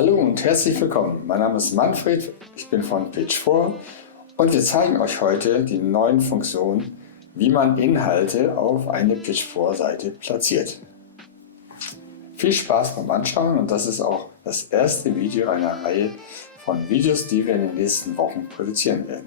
Hallo und herzlich willkommen. Mein Name ist Manfred, ich bin von Page4 und wir zeigen euch heute die neuen Funktionen, wie man Inhalte auf eine Page4-Seite platziert. Viel Spaß beim Anschauen und das ist auch das erste Video einer Reihe von Videos, die wir in den nächsten Wochen produzieren werden.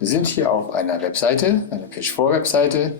Wir sind hier auf einer Webseite, einer Page4-Webseite.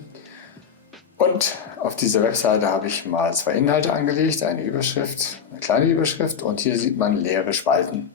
Und auf dieser Webseite habe ich mal zwei Inhalte angelegt, eine Überschrift, eine kleine Überschrift und hier sieht man leere Spalten.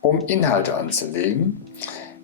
Um Inhalte anzulegen,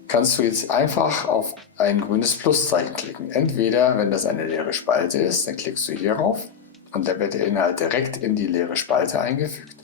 kannst du jetzt einfach auf ein grünes Pluszeichen klicken. Entweder, wenn das eine leere Spalte ist, dann klickst du hier rauf und dann wird der Inhalt direkt in die leere Spalte eingefügt.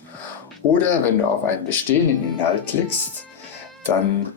Oder wenn du auf einen bestehenden Inhalt klickst, dann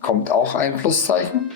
kommt auch ein Pluszeichen.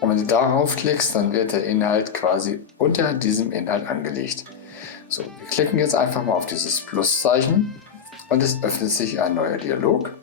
Und wenn du darauf klickst, dann wird der Inhalt quasi unter diesem Inhalt angelegt. So, wir klicken jetzt einfach mal auf dieses Pluszeichen und es öffnet sich ein neuer Dialog.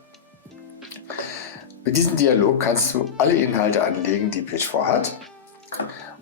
Mit diesem Dialog kannst du alle Inhalte anlegen, die Page4 hat.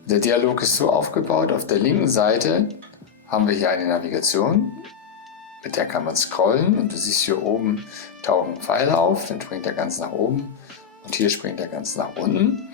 Der Dialog ist so aufgebaut, auf der linken Seite haben wir hier eine Navigation, mit der kann man scrollen und du siehst hier oben tauchen Pfeile auf, dann springt er ganz nach oben und hier springt er ganz nach unten.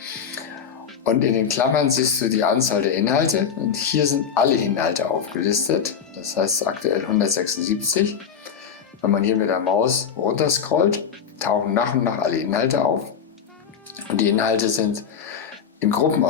Und in den Klammern siehst du die Anzahl der Inhalte und hier sind alle Inhalte aufgelistet, das heißt aktuell 176. Wenn man hier mit der Maus runter scrollt, tauchen nach und nach alle Inhalte auf und die Inhalte sind in Gruppen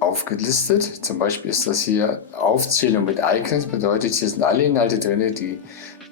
aufgelistet. Zum Beispiel ist das hier Aufzählung mit Icons, bedeutet hier sind alle Inhalte drin, die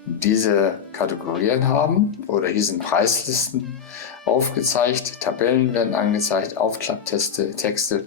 diese Kategorien haben, oder hier sind Preislisten aufgezeigt, Tabellen werden angezeigt, Aufklapptexte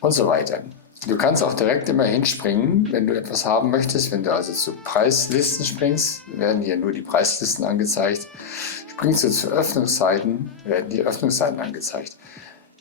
und so weiter. Du kannst auch direkt immer hinspringen, wenn du etwas haben möchtest. Wenn du also zu Preislisten springst, werden hier nur die Preislisten angezeigt. Springst du zu Öffnungszeiten, werden die Öffnungszeiten angezeigt.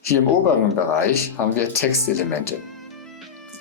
Hier im oberen Bereich haben wir Textelemente.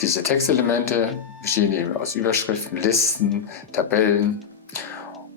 Diese Textelemente bestehen eben aus Überschriften, Listen, Tabellen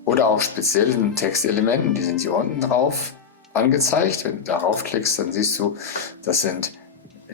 oder auch speziellen Textelementen, die sind hier unten drauf angezeigt. Wenn du darauf klickst, dann siehst du, das sind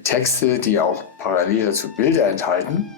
Texte, die auch parallel dazu Bilder enthalten.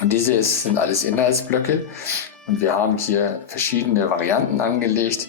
Und diese sind alles Inhaltsblöcke und wir haben hier verschiedene Varianten angelegt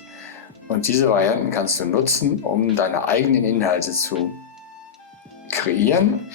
und diese Varianten kannst du nutzen, um deine eigenen Inhalte zu kreieren.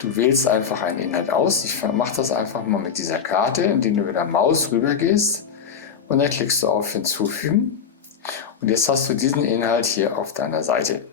Du wählst einfach einen Inhalt aus. Ich mache das einfach mal mit dieser Karte, indem du mit der Maus rüber gehst und dann klickst du auf Hinzufügen. Und jetzt hast du diesen Inhalt hier auf deiner Seite.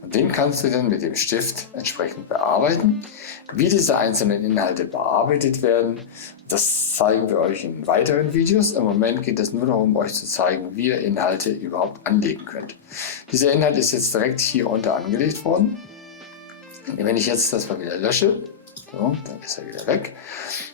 Und den kannst du dann mit dem Stift entsprechend bearbeiten. Wie diese einzelnen Inhalte bearbeitet werden, das zeigen wir euch in weiteren Videos. Im Moment geht es nur darum, euch zu zeigen, wie ihr Inhalte überhaupt anlegen könnt. Dieser Inhalt ist jetzt direkt hier unter angelegt worden. Wenn ich jetzt das mal wieder lösche, so, dann ist er wieder weg.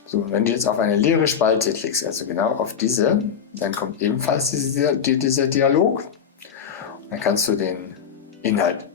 So, wenn du jetzt auf eine leere Spalte klickst, also genau auf diese, dann kommt ebenfalls dieser Dialog. Dann kannst du den Inhalt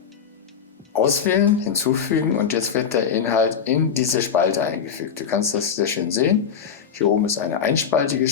auswählen, hinzufügen und jetzt wird der Inhalt in diese Spalte eingefügt. Du kannst das sehr schön sehen. Hier oben ist eine einspaltige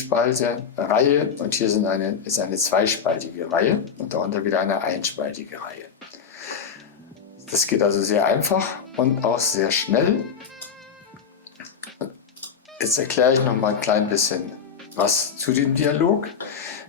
Reihe und hier ist eine zweispaltige Reihe und darunter wieder eine einspaltige Reihe. Das geht also sehr einfach und auch sehr schnell. Jetzt erkläre ich noch mal ein klein bisschen was zu dem Dialog.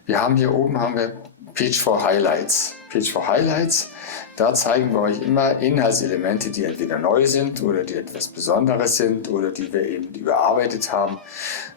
Wir haben hier oben Page4 Highlights. Page4 Highlights, da zeigen wir euch immer Inhaltselemente, die entweder neu sind oder die etwas Besonderes sind oder die wir eben überarbeitet haben.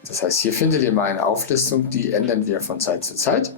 Das heißt, hier findet ihr mal eine Auflistung, die ändern wir von Zeit zu Zeit.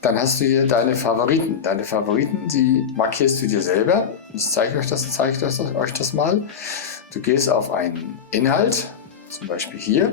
Dann hast du hier deine Favoriten. Deine Favoriten, die markierst du dir selber. Ich zeige euch das mal. Du gehst auf einen Inhalt, zum Beispiel hier,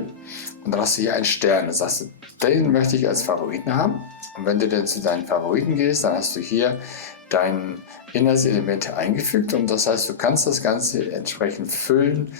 und dann hast du hier einen Stern. Dann sagst du, den möchte ich als Favoriten haben. Und wenn du dann zu deinen Favoriten gehst, dann hast du hier deine Inhaltselemente eingefügt. Und das heißt, du kannst das Ganze entsprechend füllen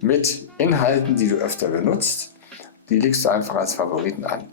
mit Inhalten, die du öfter benutzt. Die legst du einfach als Favoriten an.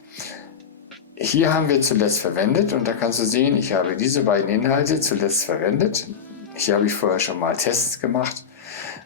Hier haben wir zuletzt verwendet und da kannst du sehen, ich habe diese beiden Inhalte zuletzt verwendet. Hier habe ich vorher schon mal Tests gemacht.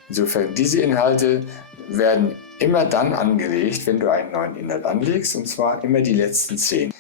Insofern, diese Inhalte werden immer dann angelegt, wenn du einen neuen Inhalt anlegst, und zwar immer die letzten 10.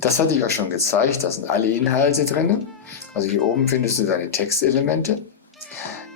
Das hatte ich euch schon gezeigt, da sind alle Inhalte drin. Also hier oben findest du deine Textelemente.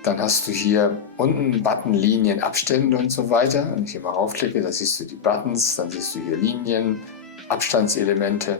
Dann hast du hier unten Button, Linien, Abstände und so weiter. Wenn ich hier mal raufklicke, da siehst du die Buttons, dann siehst du hier Linien, Abstandselemente,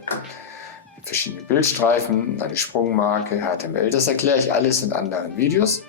verschiedene Bildstreifen, eine Sprungmarke, HTML. Das erkläre ich alles in anderen Videos.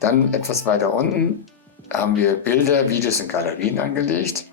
Dann etwas weiter unten haben wir Bilder, Videos und Galerien angelegt.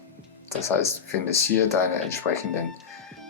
Das heißt, du findest hier deine entsprechenden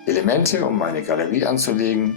Elemente, um eine Galerie anzulegen.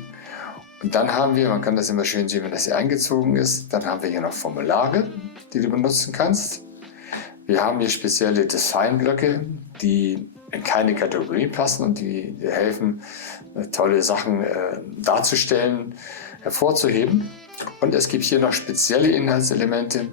Und dann haben wir, man kann das immer schön sehen, wenn das hier eingezogen ist, dann haben wir hier noch Formulare, die du benutzen kannst. Wir haben hier spezielle Designblöcke, die in keine Kategorie passen und die dir helfen, tolle Sachen darzustellen, hervorzuheben. Und es gibt hier noch spezielle Inhaltselemente,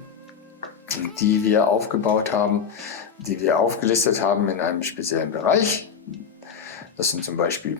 die wir aufgebaut haben, die wir aufgelistet haben in einem speziellen Bereich. Das sind zum Beispiel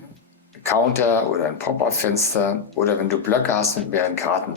Counter oder ein Pop-up-Fenster oder wenn du Blöcke hast mit mehreren Karten.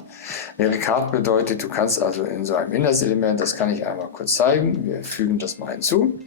Mehrere Karten bedeutet, du kannst also in so einem Inhaltselement, das kann ich einmal kurz zeigen, wir fügen das mal hinzu.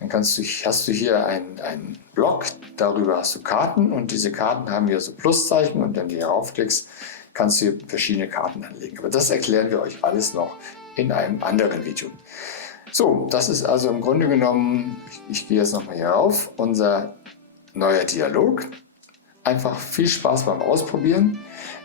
Dann hast du hier einen Block, darüber hast du Karten und diese Karten haben hier so Pluszeichen und wenn du hier raufklickst, kannst du hier verschiedene Karten anlegen. Aber das erklären wir euch alles noch in einem anderen Video. So, das ist also im Grunde genommen, ich gehe jetzt nochmal hier rauf, unser neuer Dialog. Einfach viel Spaß beim Ausprobieren.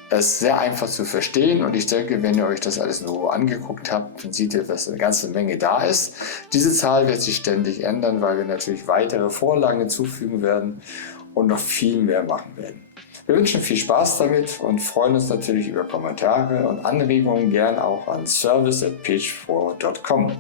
Es ist sehr einfach zu verstehen und ich denke, wenn ihr euch das alles nur angeguckt habt, dann seht ihr, dass eine ganze Menge da ist. Diese Zahl wird sich ständig ändern, weil wir natürlich weitere Vorlagen hinzufügen werden und noch viel mehr machen werden. Wir wünschen viel Spaß damit und freuen uns natürlich über Kommentare und Anregungen, gern auch an service@page4.com.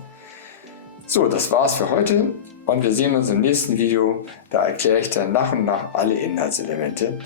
So, das war's für heute und wir sehen uns im nächsten Video. Da erkläre ich dann nach und nach alle Inhaltselemente,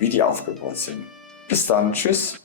wie die aufgebaut sind. Bis dann, tschüss!